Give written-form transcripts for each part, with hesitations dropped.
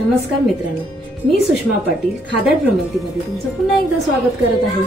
नमस्कार मित्रांनो, मी सुषमा पाटील खादाड भ्रमंतीमध्ये तुमचं पुन्हा एकदा स्वागत करत आहे।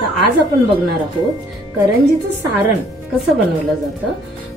तर आज आपण बघणार आहोत करंजीचं सारण कसं बनवलं जातं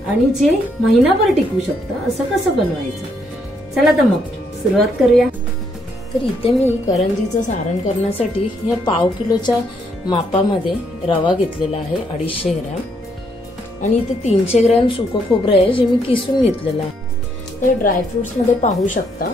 आणि जे महिनाभर टिकू शकतं असं कसं बनवायचं। चला तर मग सुरुवात करूया। तर इथे मी करंजीचं सारण करण्यासाठी या पाव किलोच्या मापामध्ये रवा घेतलेला आहे 250 ग्रॅम आणि इथे 300 ग्रॅम सुकं खोबरं आहे जे मी किसून घेतलेलं आहे। तर ड्रायफ्रुट्स मध्ये पाहू शकता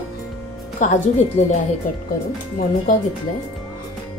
काजू घेतलेले आहे कट करून, मनुका घेतलाय,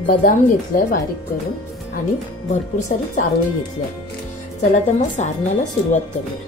बदाम घेतलाय बारीक करून आणि भरपूर सारी चारोळी घेतली आहे। चला तर मग सारणाला सुरुवात करूया।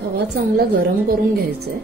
तवा चांगला गरम करून घ्यायचा आहे,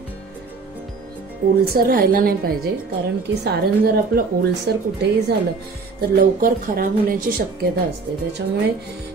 ओलसर राहायला नाही पाहिजे, कारण की सारण जर आपलं ओलसर कुठेही झालं तर लवकर खराब होण्याची शक्यता असते। त्याच्यामुळे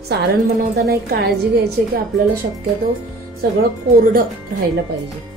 सारण बनवताना एक काळजी घ्यायची की आपल्याला शक्यतो सगळं कोरडं राहायला पाहिजे।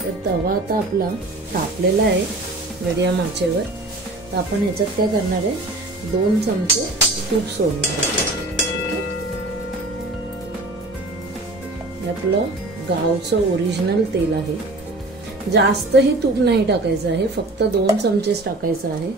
तर तवा आता आपला तापलेला आहे मीडियम आचेवर। तर आपण ह्याच्यात काय करणार आहे, 2 चमचे तूप सोडणार आहे। हे आपलं गावचं ओरिजिनल तेल आहे, जास्तही तूप नाही टाकायचं आहे, फक्त 2 चमचेच टाकायचं आहे।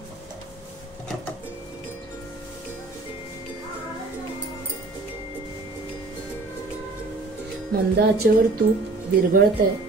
मंद आचेवर तूप विरघळत आहे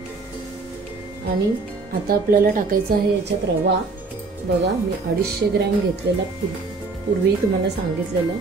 आणि आता आपल्याला टाकायचं आहे याच्यात रवा। बघा मी 250 ग्रॅम घेतलेला, पूर्वी तुम्हाला सांगितलेलं।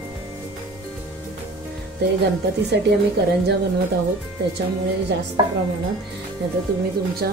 तर गणपतीसाठी आम्ही करंजा बनवत आहोत, त्याच्यामुळे जास्त प्रमाणात, नाहीतर तुम्ही तुमच्या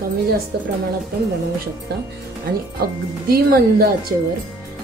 कमी जास्त प्रमाणात पण बनवू शकता। आणि अगदी मंद आचेवर,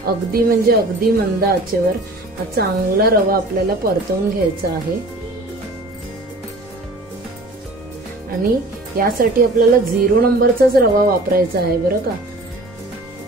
अगदी म्हणजे अगदी मंद आचेवर हा चांगला रवा आपल्याला परतवून घ्यायचा आहे। आणि यासाठी आपल्याला 0 नंबरचाच रवा वापरायचा आहे बरं का,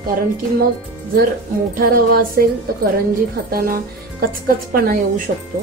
कारण की मग जर मोठा रवा असेल तर करंजी खाताना कचकचपणा येऊ शकतो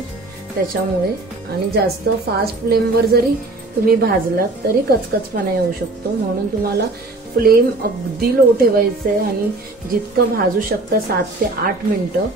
त्याच्यामुळे, आणि जास्त फास्ट फ्लेमवर जरी तुम्ही भाजलात तरी कचकचपणा येऊ शकतो। म्हणून तुम्हाला फ्लेम अगदी लो ठेवायचे आणि जितकं भाजू शकता 7 ते 8 मिनिटं,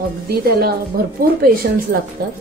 अगदी त्याला भरपूर पेशन्स लागतात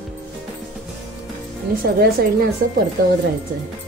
आणि सगळ्या साईडने असं परतवत राहायचं आहे।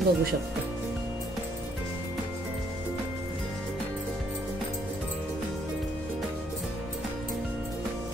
बघू शकता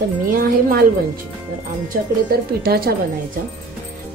तर मी आहे मालवणची, तर आमच्याकडे तर पिठाच्या बनायच्या,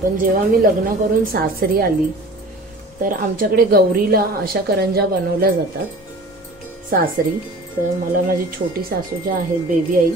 पण जेव्हा मी लग्न करून सासरी आली तर आमच्याकडे गौरीला अशा करंजा बनवल्या जातात सासरी। तर मला माझी छोटी सासू ज्या आहेत बेबी आई,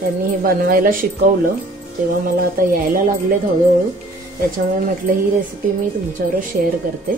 त्यांनी हे बनवायला शिकवलं, तेव्हा मला आता यायला लागलेत हळूहळू, त्याच्यामुळे म्हटलं ही रेसिपी मी तुमच्याबरोबर शेअर करते।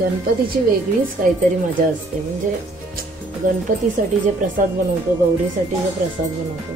गणपतीची वेगळीच काहीतरी मजा असते, म्हणजे गणपतीसाठी जे प्रसाद बनवतो, गौरीसाठी जे प्रसाद बनवतो,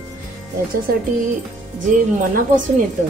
त्याच्यासाठी जे मनापासून येतं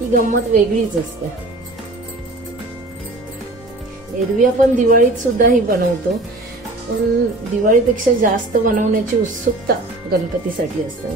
ती गंमत वेगळीच असते। एरवी आपण दिवाळीत सुद्धा ही बनवतो, पण दिवाळीपेक्षा जास्त बनवण्याची उत्सुकता गणपतीसाठी असते।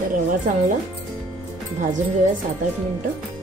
तर रवा चांगला भाजून घेऊया 7-8 मिनिटं।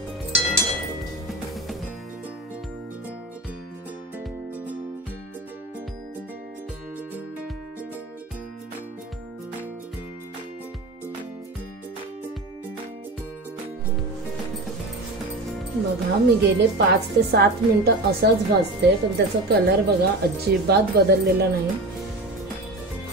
बघा मी गेले 5 ते 7 मिनिटं असाच भाजते, पण त्याचा कलर बघा अजिबात बदललेला नाही।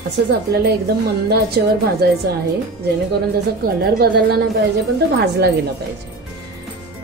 असंच आपल्याला एकदम मंद आचेवर भाजायचं आहे, जेणेकरून त्याचा कलर बदलला नाही पाहिजे पण तो भाजला गेला पाहिजे।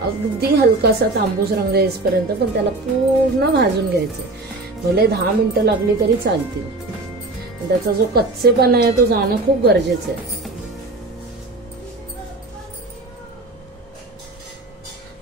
अगदी हलकासा तांबूस रंग येईपर्यंत पण त्याला पूर्ण भाजून घ्यायचं। भले 10 मिनिटं लागली तरी चालतील, त्याचा जो कच्चेपणा आहे तो जाणं खूप गरजेचं आहे।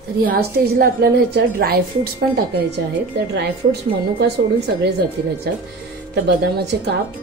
तर या स्टेजला आपल्याला ह्याच्यात ड्रायफ्रुट्स पण टाकायचे आहेत। तर ड्रायफ्रुट्स मनुका सोडून सगळे जातील ह्याच्यात। तर बदामाचे काप,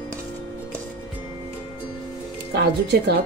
काजूचे काप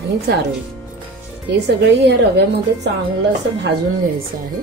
आणि चारोळी, हे सगळे या रव्यामध्ये चांगलं असं भाजून घ्यायचं आहे।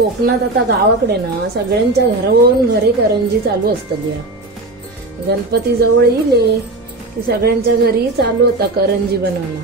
कोकणात आता गावाकडे ना सगळ्यांच्या घरावरून घरी करंजी चालू असतं लिहा. गणपती जवळ येईल की सगळ्यांच्या घरी चालू होता करंजी बनवणं.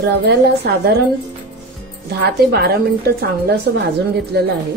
रव्याला साधारण 10 ते 12 मिनिटं चांगलं असं भाजून घेतलेलं आहे.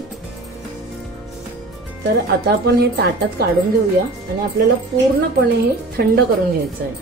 तर आता आपण हे ताटात काढून घेऊया आणि आपल्याला पूर्णपणे हे थंड करून घ्यायचं आहे.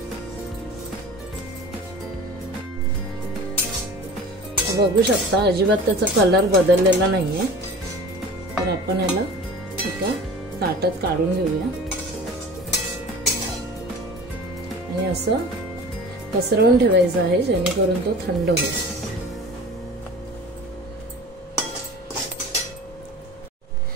बघू शकता अजिबात त्याचा कलर बदललेला नाहीये. तर आपण याला एका ताटात काढून घेऊया आणि असं पसरवून ठेवायचं आहे जेणेकरून तो थंड होईल.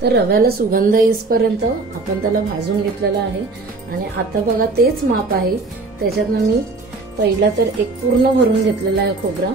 तर रव्याला सुगंध येईपर्यंत आपण त्याला भाजून घेतलेला आहे. आणि आता बघा तेच माप आहे, त्याच्यातनं मी पहिला तर एक पूर्ण भरून घेतलेला आहे खोबरा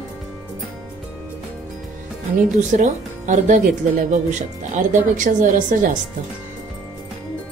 आणि दुसरं अर्ध घेतलेलं आहे. बघू शकता अर्ध्यापेक्षा जरासं जास्त.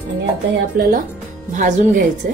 आणि आता हे आपल्याला भाजून घ्यायचंय.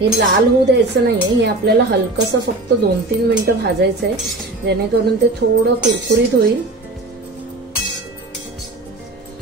हे लाल होऊ द्यायचं नाहीये, हे आपल्याला हलकसं फक्त 2-3 मिनिटं भाजायचंय जेणेकरून ते थोडं कुरकुरीत होईल.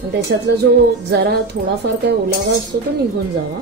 त्याच्यातला जो जरा थोडाफार काय ओलावा असतो तो निघून जावा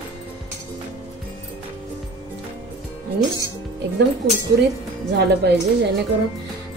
आणि एकदम कुरकुरीत झालं पाहिजे जेणेकरून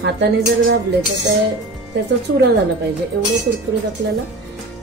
हाताने जर दाबले तर त्याचा चुरा झाला पाहिजे. एवढं कुरकुरीत आपल्याला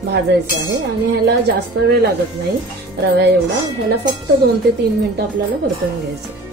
भाजायचं आहे. आणि ह्याला जास्त वेळ लागत नाही रव्या एवढा, ह्याला फक्त 2 ते 3 मिनिटं आपल्याला परतवून घ्यायचं.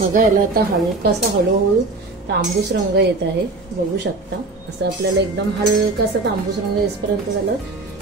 बघा याला आता हलकासा हळूहळू तांबूस रंग येत आहे. बघू शकता असं आपल्याला एकदम हलकासा तांबूस रंग येईपर्यंत त्याला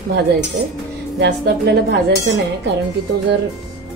भाजायचंय. जास्त आपल्याला भाजायचं नाही कारण की तो जर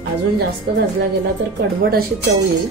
अजून जास्त भाजला गेला तर कडवट अशी चव येईल.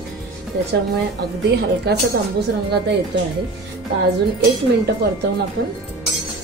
त्याच्यामुळे अगदी हलकासा तांबूस रंग आता येतो आहे. तर अजून 1 मिनिट परतवून आपण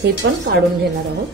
हे पण काढून घेणार आहोत.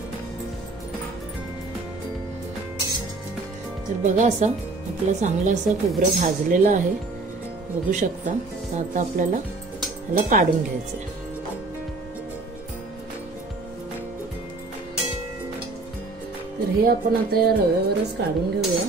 तर बघा असं आपलं चांगलं असं खोबरं भाजलेलं आहे. बघू शकता. तर आता आपल्याला ह्याला काढून घ्यायचंय. तर हे आपण आता या रव्यावरच काढून घेऊया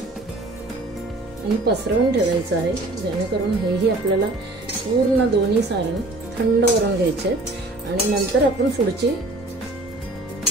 आणि पसरवून ठेवायचं आहे जेणेकरून हेही आपल्याला पूर्ण दोन्ही सारण थंड करून घ्यायचे आणि नंतर आपण पुढची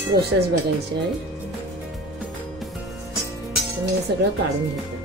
प्रोसेस बघायची आहे. तर हे सगळं काढून घेते.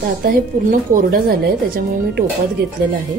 तर आता हे पूर्ण कोरडं झालंय त्याच्यामुळे मी टोपात घेतलेलं आहे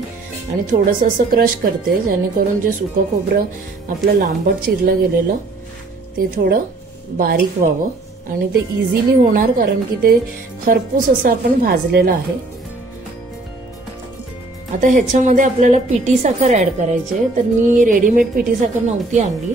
आणि थोडंसं असं क्रश करते जेणेकरून जे सुकं खोबरं आपलं लांबट चिरलं गेलेलं ते थोडं बारीक व्हावं आणि ते इझिली होणार कारण की ते खरपूस असं आपण भाजलेलं आहे. आता ह्याच्यामध्ये आपल्याला पिठी साखर ऍड करायची. तर मी रेडीमेड पिठी साखर नव्हती आणली,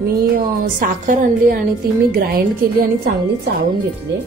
मी साखर आणली आणि ती मी ग्राइंड केली आणि चांगली चाळून घेतली.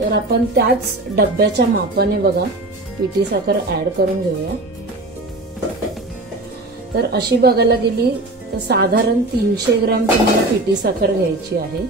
तर आपण त्याच डब्याच्या मापाने बघा पिठी साखर ऍड करून घेऊया. तर अशी बघायला गेली तर साधारण 300 ग्रॅम तुम्हाला पिठी साखर घ्यायची आहे.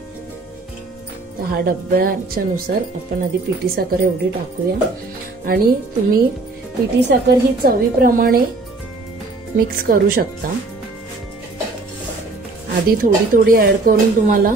तर हा डब्याच्या नुसार आपण आधी पिठी साखर एवढी टाकूया आणि तुम्ही पिठी साखर ही चवीप्रमाणे मिक्स करू शकता. आधी थोडी थोडी ऍड करून तुम्हाला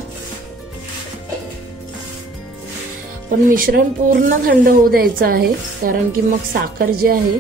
पण मिश्रण पूर्ण थंड होऊ द्यायचं आहे कारण की मग साखर जी आहे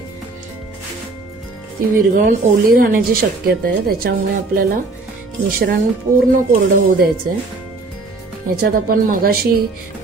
ती विरघळून ओली राहण्याची शक्यता आहे. त्याच्यामुळे आपल्याला मिश्रण पूर्ण कोरडं होऊ द्यायचं आहे. ह्याच्यात आपण मगाशी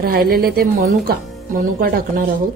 राहिलेले ते मनुका टाकणार आहोत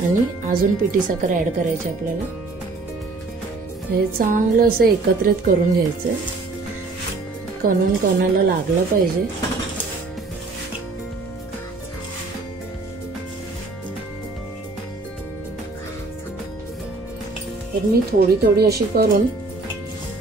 आणि अजून पिठी साखर ऍड करायची आपल्याला. हे चांगलं असं एकत्रित करून घ्यायचंय. कणून कणाला लागलं पाहिजे. तर मी थोडी थोडी अशी करून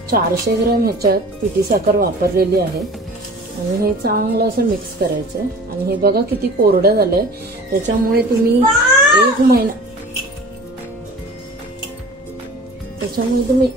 400 ग्रॅम ह्याच्यात पिठी साखर वापरलेली आहे आणि हे चांगलं असं मिक्स करायचंय. आणि हे बघा किती कोरडं झालंय. त्याच्यामुळे तुम्ही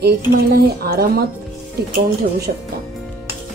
1 महिना हे आरामात टिकवून ठेवू शकता.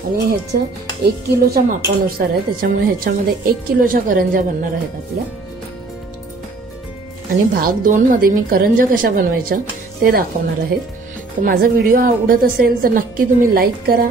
आणि ह्याचं 1 किलोच्या मापानुसार आहे, त्याच्यामुळे ह्याच्यामध्ये 1 किलोच्या करंज्या बनणार आहेत आपल्या. आणि भाग 2 मध्ये मी करंज्या कशा बनवायच्या ते दाखवणार आहे. तर माझा व्हिडिओ आवडत असेल तर नक्की तुम्ही लाईक करा.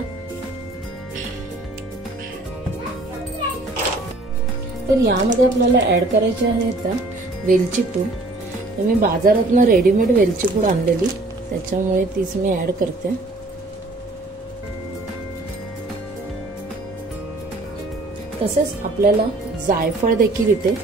तर यामध्ये आपल्याला ऍड करायचे आहे आता वेलची पूड. तर मी बाजारातून रेडीमेड वेलची पूड आणलेली, त्याच्यामुळे तीच मी ऍड करते. तसेच आपल्याला जायफळ देखील इथे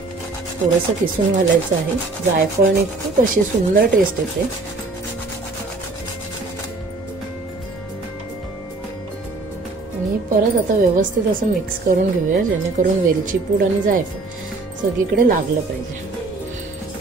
थोडंसं किसून घालायचं आहे. जायफळने खूप अशी सुंदर टेस्ट येते. आणि परत आता व्यवस्थित असं मिक्स करून घेऊया, जेणेकरून वेलची पूड आणि जायफळ सगळीकडे लागलं पाहिजे.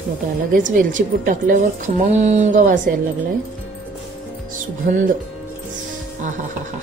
बघा लगेच वेलची पूड टाकल्यावर खमंग वास यायला लागलाय, सुगंध. आहा हा हा,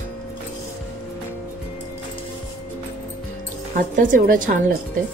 आत्ताच एवढं छान लागतंय.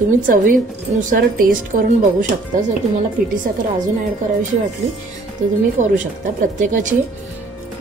तुम्ही चवीनुसार टेस्ट करून बघू शकता. जर तुम्हाला पिठी साखर अजून ऍड करावीशी वाटली तर तुम्ही करू शकता. प्रत्येकाची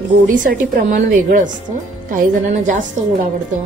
गोडीसाठी प्रमाण वेगळं असतं. काही जणांना जास्त गोड आवडतं,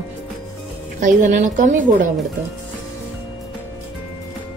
काही जणांना कमी गोड आवडतं.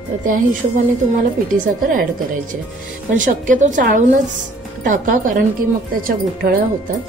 तर त्या हिशोबाने तुम्हाला पिठी साखर ऍड करायची. पण शक्यतो चाळूनच टाका, कारण की मग त्याच्या गुठळ्या होतात.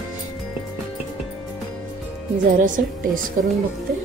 मी जरासं टेस्ट करून बघते.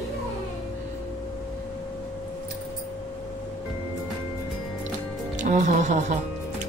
हा हा हा,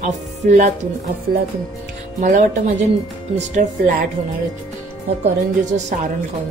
अफलातून अफलातून. मला वाटतं माझे मिस्टर फ्लॅट होणार आहेत करंजीचं सारण खाऊन.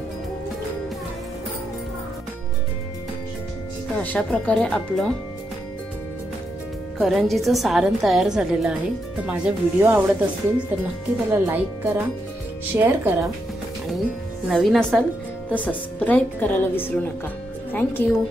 तर अशा प्रकारे आपलं करंजीचं सारण तयार झालेलं आहे. तर माझे व्हिडिओ आवडत असतील तर नक्की त्याला लाईक करा, शेअर करा आणि नवीन असाल तर सबस्क्राईब करायला विसरू नका. थँक्यू.